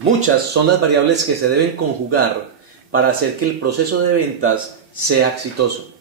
Muchas son las variables que se deben conjugar para hacer que el proceso de ventas sea exitoso.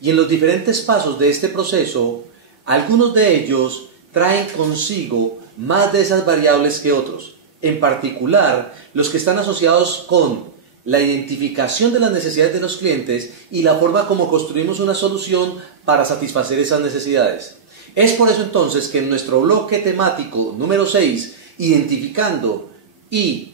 Y en los diferentes pasos de este proceso, algunos de ellos traen consigo más de esas variables que otros. En particular, los que están asociados con la identificación de las necesidades de los clientes y la forma como construimos una solución para satisfacer esas necesidades. Es por eso entonces que en nuestro bloque temático número 6, identificando y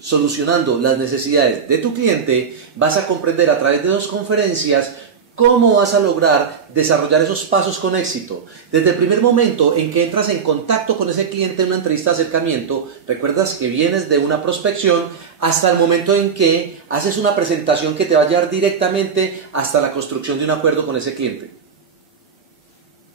solucionando las necesidades de tu cliente, vas a comprender a través de 2 conferencias cómo vas a lograr desarrollar esos pasos con éxito. Desde el primer momento en que entras en contacto con ese cliente en una entrevista de acercamiento, recuerdas que vienes de una prospección, hasta el momento en que haces una presentación que te va a llevar directamente hasta la construcción de un acuerdo con ese cliente.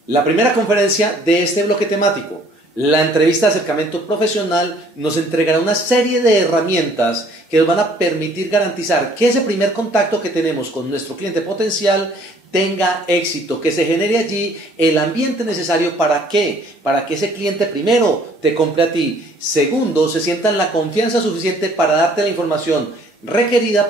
La primera conferencia de este bloque temático, la entrevista de acercamiento profesional, nos entregará una serie de herramientas que nos van a permitir garantizar que ese primer contacto que tenemos con nuestro cliente potencial tenga éxito, que se genere allí el ambiente necesario para que ese cliente primero te compre a ti, segundo, se sienta en la confianza suficiente para darte la información requerida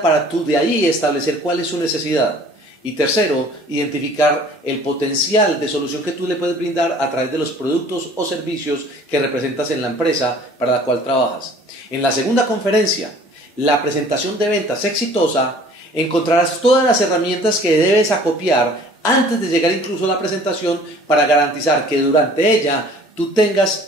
para tú de ahí establecer cuál es su necesidad. Y tercero, identificar el potencial de solución que tú le puedes brindar a través de los productos o servicios que representas en la empresa para la cual trabajas. En la segunda conferencia, la presentación de ventas exitosa, encontrarás todas las herramientas que debes acopiar antes de llegar incluso a la presentación para garantizar que durante ella tú tengas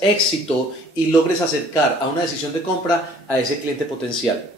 éxito y logres acercar a una decisión de compra a ese cliente potencial.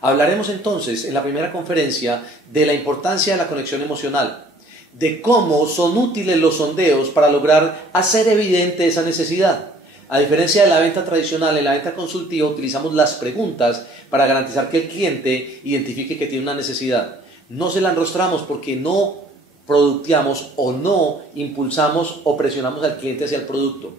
Hablaremos entonces en la primera conferencia de la importancia de la conexión emocional, de cómo son útiles los sondeos para lograr hacer evidente esa necesidad. A diferencia de la venta tradicional, en la venta consultiva utilizamos las preguntas para garantizar que el cliente identifique que tiene una necesidad. No se la enrostramos porque no producteamos o no impulsamos o presionamos al cliente hacia el producto.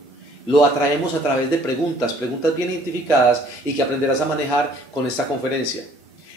Lo atraemos a través de preguntas bien identificadas y que aprenderás a manejar con esta conferencia.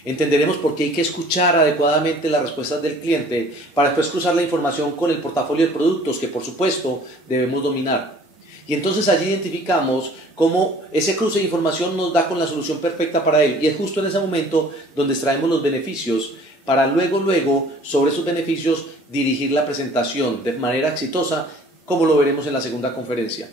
Entenderemos por qué hay que escuchar adecuadamente las respuestas del cliente para después cruzar la información con el portafolio de productos que por supuesto debemos dominar. Y entonces allí identificamos cómo ese cruce de información nos da con la solución perfecta para él. Y es justo en ese momento donde extraemos los beneficios para luego sobre esos beneficios dirigir la presentación de manera exitosa, como lo veremos en la segunda conferencia.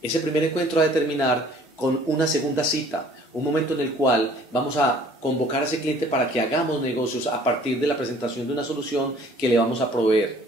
Ese primer encuentro va a terminar con una segunda cita, un momento en el cual vamos a convocar a ese cliente para que hagamos negocios a partir de la presentación de una solución que le vamos a proveer.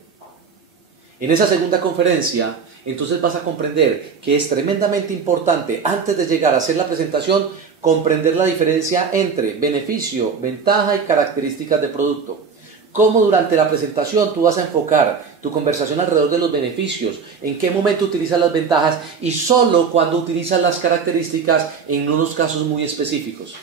En esa segunda conferencia, entonces vas a comprender que es tremendamente importante, antes de llegar a hacer la presentación, comprender la diferencia entre beneficio, ventaja y características de producto. Cómo durante la presentación tú vas a enfocar tu conversación alrededor de los beneficios, en qué momento utilizas las ventajas y solo cuando utilizas las características en unos casos muy específicos.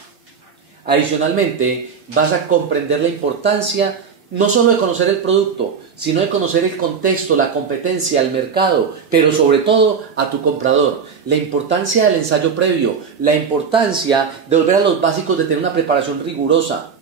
Adicionalmente, vas a comprender la importancia no solo de conocer el producto, sino de conocer el contexto, la competencia, el mercado, pero sobre todo a tu comprador. La importancia del ensayo previo, la importancia de volver a los básicos de tener una preparación rigurosa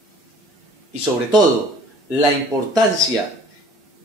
y sobre todo, la importancia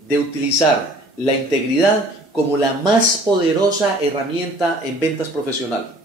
de utilizar la integridad como la más poderosa herramienta en ventas profesional.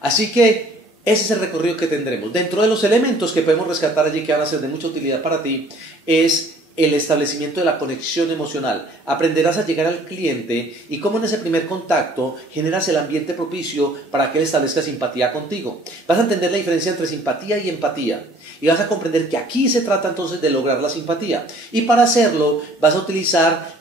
Así que ese es el recorrido que tendremos. Dentro de los elementos que podemos rescatar allí que van a ser de mucha utilidad para ti es el establecimiento de la conexión emocional. Aprenderás a llegar al cliente y cómo en ese primer contacto generas el ambiente propicio para que él establezca simpatía contigo. Vas a entender la diferencia entre simpatía y empatía y vas a comprender que aquí se trata entonces de lograr la simpatía. Y para hacerlo vas a utilizar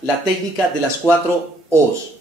la técnica de las 4 O's,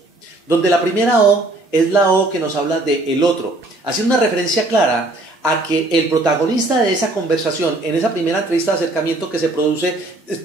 donde la primera O es la O que nos habla de el otro, haciendo una referencia clara a que el protagonista de esa conversación, en esa primera entrevista de acercamiento que se produce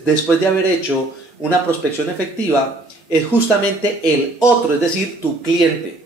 después de haber hecho una prospección efectiva, es justamente el otro, es decir, tu cliente.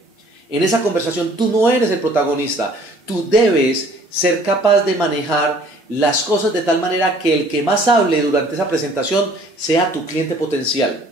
En esa conversación tú no eres el protagonista, tú debes ser capaz de manejar las cosas de tal manera que el que más hable durante esa presentación sea tu cliente potencial.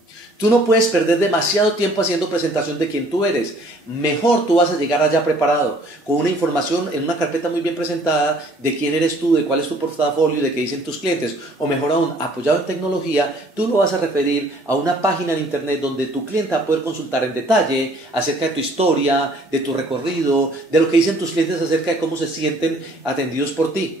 Tú no puedes perder demasiado tiempo haciendo presentación de quién tú eres. Mejor tú vas a llegar allá preparado, con una información en una carpeta muy bien presentada de quién eres tú, de cuál es tu portafolio, de qué dicen tus clientes. O mejor aún, apoyado en tecnología, tú lo vas a referir a una página en internet donde tu cliente va a poder consultar en detalle acerca de tu historia, de tu recorrido, de lo que dicen tus clientes acerca de cómo se sienten atendidos por ti.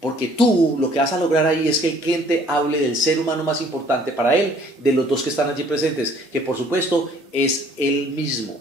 Porque tú lo que vas a lograr ahí es que el cliente hable del ser humano más importante para él, de los dos que están allí presentes, que por supuesto es él mismo.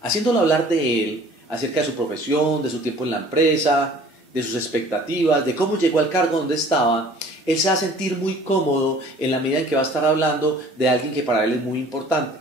Haciéndolo hablar de él, acerca de su profesión, de su tiempo en la empresa, de sus expectativas, de cómo llegó al cargo donde estaba, él se va a sentir muy cómodo en la medida en que va a estar hablando de alguien que para él es muy importante.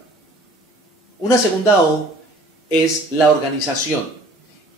Una segunda O es la organización,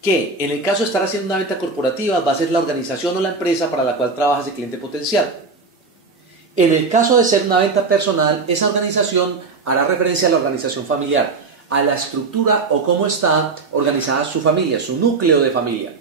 que en el caso de estar haciendo una venta corporativa va a ser la organización o la empresa para la cual trabaja ese cliente potencial. En el caso de ser una venta personal, esa organización hará referencia a la organización familiar, a la estructura o cómo está organizada su familia, su núcleo de familia.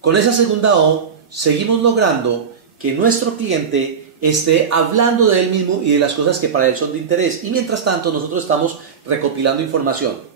Con esa segunda O, seguimos logrando que nuestro cliente esté hablando de él mismo y de las cosas que para él son de interés. Y mientras tanto, nosotros estamos recopilando información.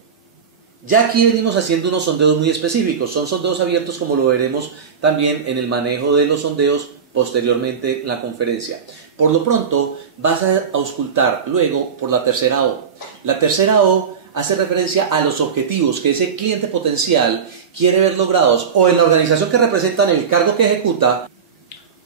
Ya aquí venimos haciendo unos sondeos muy específicos, son sondeos abiertos como lo veremos también en el manejo de los sondeos posteriormente en la conferencia. Por lo pronto vas a auscultar luego por la tercera O. La tercera O hace referencia a los objetivos que ese cliente potencial quiere ver logrados o en la organización que representan el cargo que ejecuta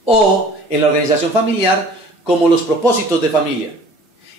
o en la organización familiar como los propósitos de familia.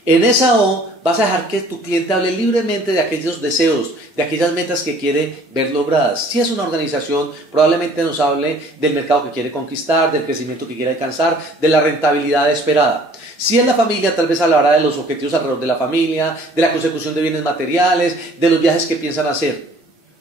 En esa O vas a dejar que tu cliente hable libremente de aquellos deseos, de aquellas metas que quiere ver logradas. Si es una organización, probablemente nos hable del mercado que quiere conquistar, del crecimiento que quiere alcanzar, de la rentabilidad esperada. Si es la familia, tal vez hablará de los objetivos alrededor de la familia, de la consecución de bienes materiales, de los viajes que piensan hacer.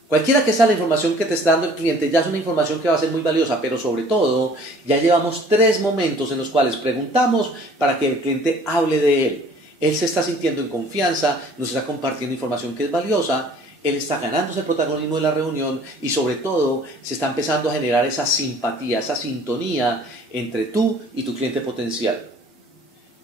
Cualquiera que sea la información que te está dando el cliente, ya es una información que va a ser muy valiosa, pero sobre todo, ya llevamos 3 momentos en los cuales preguntamos para que el cliente hable de él. Él se está sintiendo en confianza, nos está compartiendo información que es valiosa, él está ganándose el protagonismo de la reunión y sobre todo se está empezando a generar esa simpatía, esa sintonía entre tú y tu cliente potencial.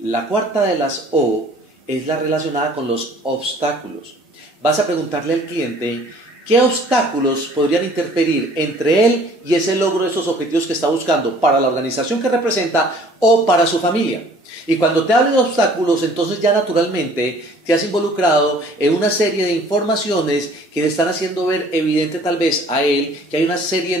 La cuarta de las O es la relacionada con los obstáculos. Vas a preguntarle al cliente qué obstáculos podrían interferir entre él y ese logro de esos objetivos que está buscando para la organización que representa o para su familia. Y cuando te hable de obstáculos, entonces ya naturalmente te has involucrado en una serie de informaciones que le están haciendo ver evidente tal vez a él que hay una serie de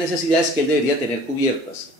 necesidades que él debería tener cubiertas.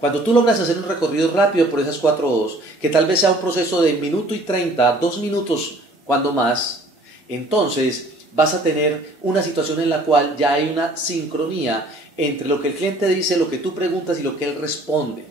Cuando tú logras hacer un recorrido rápido por esas 4 O's, que tal vez sea un proceso de 1 minuto y 30, 2 minutos cuando más, entonces vas a tener una situación en la cual ya hay una sincronía entre lo que el cliente dice, lo que tú preguntas y lo que él responde.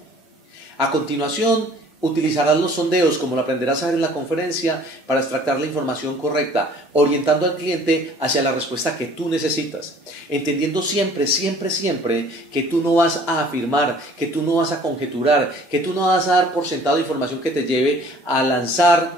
A continuación, utilizarás los sondeos, como lo aprenderás a ver en la conferencia, para extractar la información correcta, orientando al cliente hacia la respuesta que tú necesitas. Entendiendo siempre, siempre, siempre que tú no vas a afirmar, que tú no vas a conjeturar, que tú no vas a dar por sentado información que te lleve a lanzar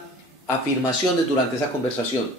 afirmaciones durante esa conversación.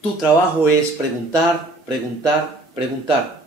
Tu trabajo es preguntar, preguntar, preguntar.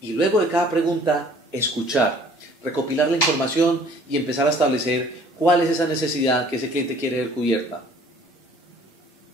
Y luego de cada pregunta, escuchar, recopilar la información y empezar a establecer cuál es esa necesidad que ese cliente quiere ver cubierta.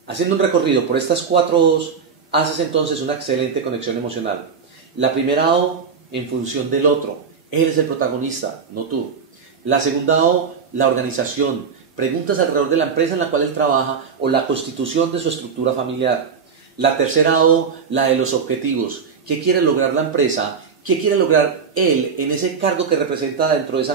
Haciendo un recorrido por estas 4 O's, haces entonces una excelente conexión emocional. La primera O, en función del otro. Él es el protagonista, no tú. La segunda O, la organización. Preguntas alrededor de la empresa en la cual él trabaja o la constitución de su estructura familiar. La tercera O, la de los objetivos. ¿Qué quiere lograr la empresa? ¿Qué quiere lograr él en ese cargo que representa dentro de esa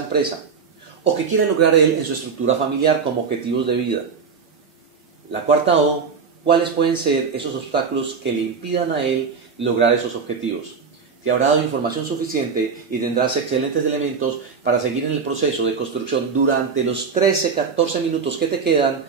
empresa? ¿O qué quiere lograr él en su estructura familiar como objetivos de vida? La cuarta O, ¿cuáles pueden ser esos obstáculos que le impidan a él lograr esos objetivos? Te habrá dado información suficiente y tendrás excelentes elementos para seguir en el proceso de construcción durante los 13-14 minutos que te quedan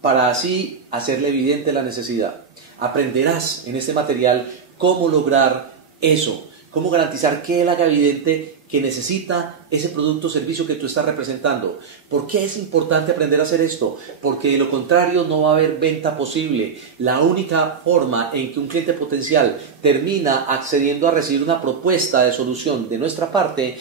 para así hacerle evidente la necesidad. Aprenderás en este material cómo lograr eso, cómo garantizar que él haga evidente que necesita ese producto o servicio que tú estás representando. ¿Por qué es importante aprender a hacer esto? Porque de lo contrario no va a haber venta posible. La única forma en que un cliente potencial termina accediendo a recibir una propuesta de solución de nuestra parte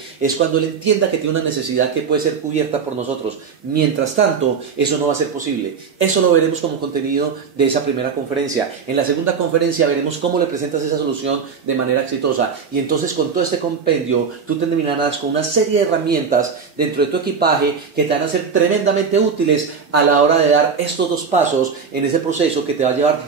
es cuando él entienda que tiene una necesidad que puede ser cubierta por nosotros. Mientras tanto, eso no va a ser posible. Eso lo veremos como contenido de esa primera conferencia. En la segunda conferencia veremos cómo le presentas esa solución de manera exitosa. Y entonces con todo este compendio, tú terminarás con una serie de herramientas dentro de tu equipaje que te van a ser tremendamente útiles a la hora de dar estos dos pasos en ese proceso que te va a llevar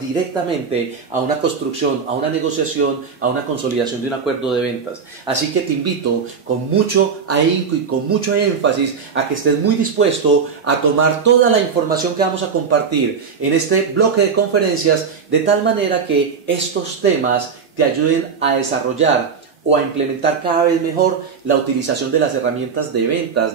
directamente a una construcción, a una negociación, a una consolidación de un acuerdo de ventas. Así que te invito con mucho ahínco y con mucho énfasis a que estés muy dispuesto a tomar toda la información que vamos a compartir en este bloque de conferencias de tal manera que estos temas te ayuden a desarrollar o a implementar cada vez mejor la utilización de las herramientas de ventas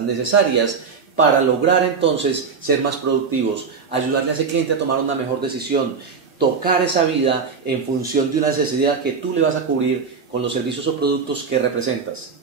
necesarias para lograr entonces ser más productivos, ayudarle a ese cliente a tomar una mejor decisión, tocar esa vida en función de una necesidad que tú le vas a cubrir con los servicios o productos que representas.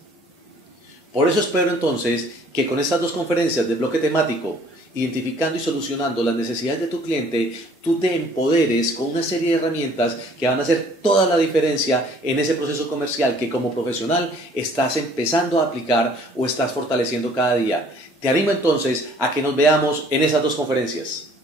Por eso espero entonces que con estas dos conferencias de bloque temático, identificando y solucionando las necesidades de tu cliente, tú te empoderes con una serie de herramientas que van a hacer toda la diferencia en ese proceso comercial que como profesional estás empezando a aplicar o estás fortaleciendo cada día. Te animo entonces a que nos veamos en esas dos conferencias.